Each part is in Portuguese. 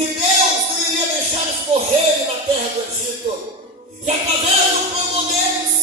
que Deus não iria deixar eles morrerem na terra do Egito. E através do clamor deles,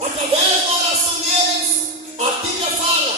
através da oração deles, a Bíblia fala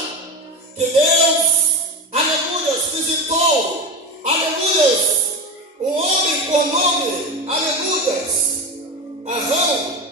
que Deus, aleluias, visitou, aleluias, um homem por nome, aleluias, Arão,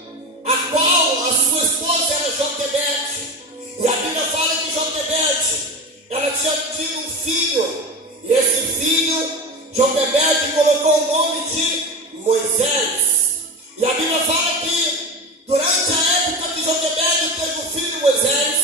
a qual a sua esposa era Joquebede. E a Bíblia fala que Joquebede, ela tinha tido um filho, e esse filho, Joquebede, colocou o nome de Moisés. E a Bíblia fala que durante a época que Joquebede teve o filho Moisés,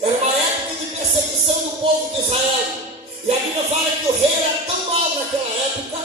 era uma época de perseguição do povo de Israel. E a Bíblia fala que o rei era tão mau naquela época,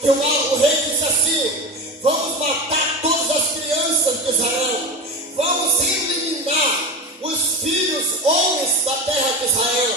que o rei disse assim: vamos matar todas as crianças de Israel, vamos eliminar os filhos homens da terra de Israel.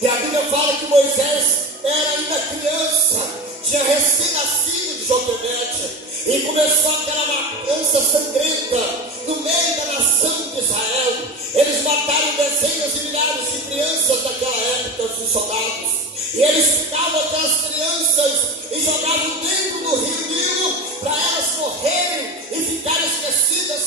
E a Bíblia fala que Moisés era ainda criança, tinha recém-nascido de Joquebede, e começou aquela matança sangrenta no meio da nação de Israel. Eles mataram dezenas de milhares de crianças daquela época, os soldados, e eles pegavam aquelas crianças e jogavam dentro do rio Nilo para elas morrerem e ficarem esquecidas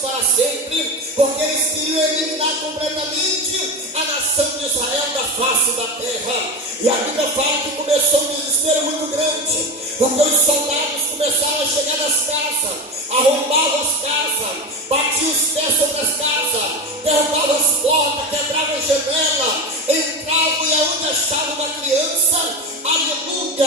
para sempre, porque eles queriam eliminar completamente a nação de Israel da face da terra. E a Bíblia fala que começou um desespero muito grande, porque os soldados começaram a chegar nas casas, arrombavam as casas, batiam os pés sobre as casas, derrubavam as portas, quebravam a janela, entravam e aonde achavam uma criança, aleluia,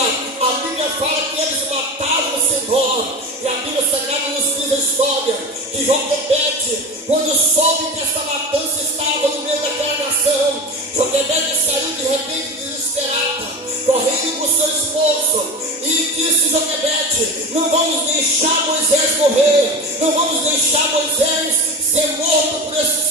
a Bíblia fala que eles matavam o Senhor. E a Bíblia Sagrada nos diz a história que Joquebede, quando soube que esta matança estava no meio daquela nação, Joquebede saiu de repente desesperada, correndo com seu esposo, e disse: Joquebede, não vamos deixar Moisés morrer, não vamos deixar Moisés ser morto por esses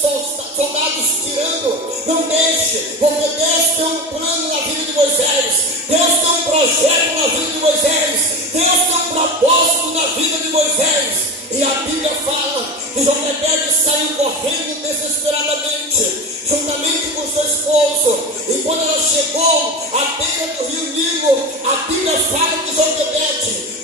soldados tirando, não deixe, porque Deus tem um plano na vida de Moisés, Deus tem um projeto na vida de Moisés, Deus tem um propósito na vida de Moisés. E a Bíblia fala que Joquebede saiu correndo desesperadamente, juntamente com seu esposo, e quando ela chegou à beira do rio Nilo, a Bíblia fala que Joquebede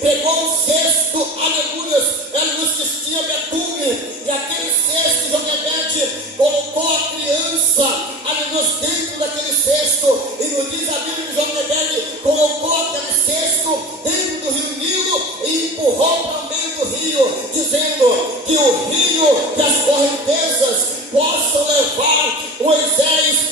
pegou um cesto, aleluia, ela nos tinha betume, e aquele cesto Joquebede colocou a criança, aleluia, dentro daquele cesto, e nos diz a Bíblia que Joquebede colocou aquele cesto dentro do rio Nilo e empurrou para o meio do rio, dizendo que o rio, que as correntezas possam levar Moisés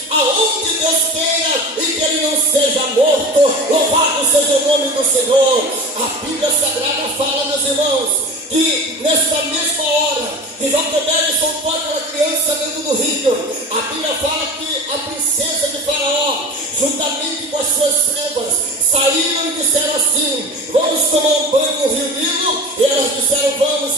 aonde Deus queira e que ele não seja morto. Louvado seja o nome do Senhor. A Bíblia Sagrada fala, meus irmãos, que nesta mesma hora que Joquebede soltou aquela criança dentro do rio, a Bíblia fala que a princesa de Faraó, juntamente com as suas servas, saíram e disseram assim: vamos tomar um banho no rio Nilo. E elas disseram: vamos,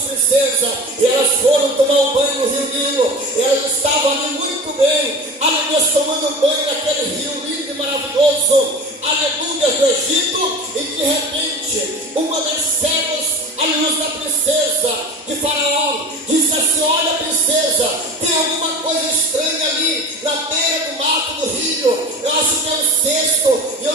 princesa. E elas foram tomar um banho no rio Nilo, e elas estavam ali muito bem, aleluia, tomando banho naquele rio lindo e maravilhoso, aleluia, do Egito. E de repente, uma das servas, aleluia, da princesa de Faraó disse assim: olha, princesa, tem alguma coisa estranha ali na beira do mato do rio, eu acho que é um cesto, e eu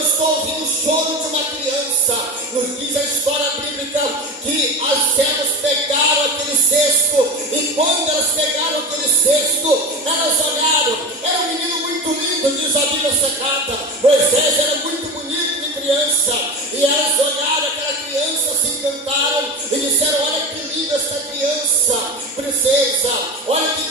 estou ouvindo o choro de uma criança. Nos diz a história bíblica que as servas pegaram aquele cesto, e quando elas pegaram aquele cesto, elas olharam, era um menino muito lindo, diz a Bíblia Sagrada, Moisés era muito bonito de criança, e elas olharam aquela criança, se encantaram e disseram: olha que linda esta criança, princesa, olha que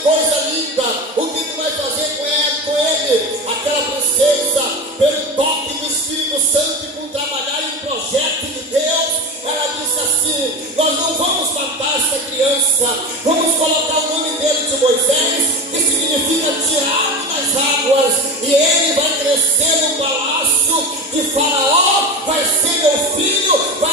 coisa linda, o que tu vai fazer com ele? Aquela princesa, pelo toque do Espírito Santo e com trabalhar em um projeto de Deus, ela disse assim: nós não vamos matar esta criança, vamos colocar o nome dele de Moisés, que significa tirado das águas, e ele vai crescer no palácio de Faraó, vai ser meu filho, vai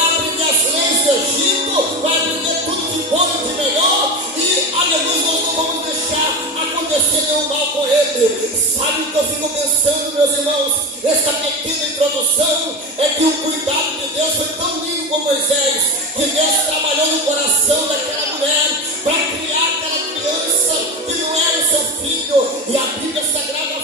aprender as leis do Egito, vai aprender tudo de bom e de melhor, e aleluia, nós não vamos deixar acontecer nenhum mal com ele. Sabe o que eu fico pensando, meus irmãos? Essa pequena introdução é que o cuidado de Deus foi tão lindo com Moisés, que Deus trabalhou no coração daquela mulher para criar aquela criança que não era o seu filho. E a Bíblia Sagrada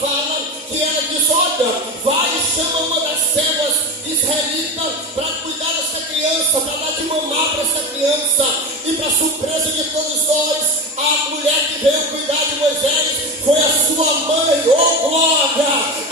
fala que ela diz: olha, vai e chama uma das servas israelitas para cuidar dessa criança. criança, para dar de mamar para essa criança. E para surpresa de todos nós, a mulher que veio cuidar de Moisés foi a sua mãe. Oh glória!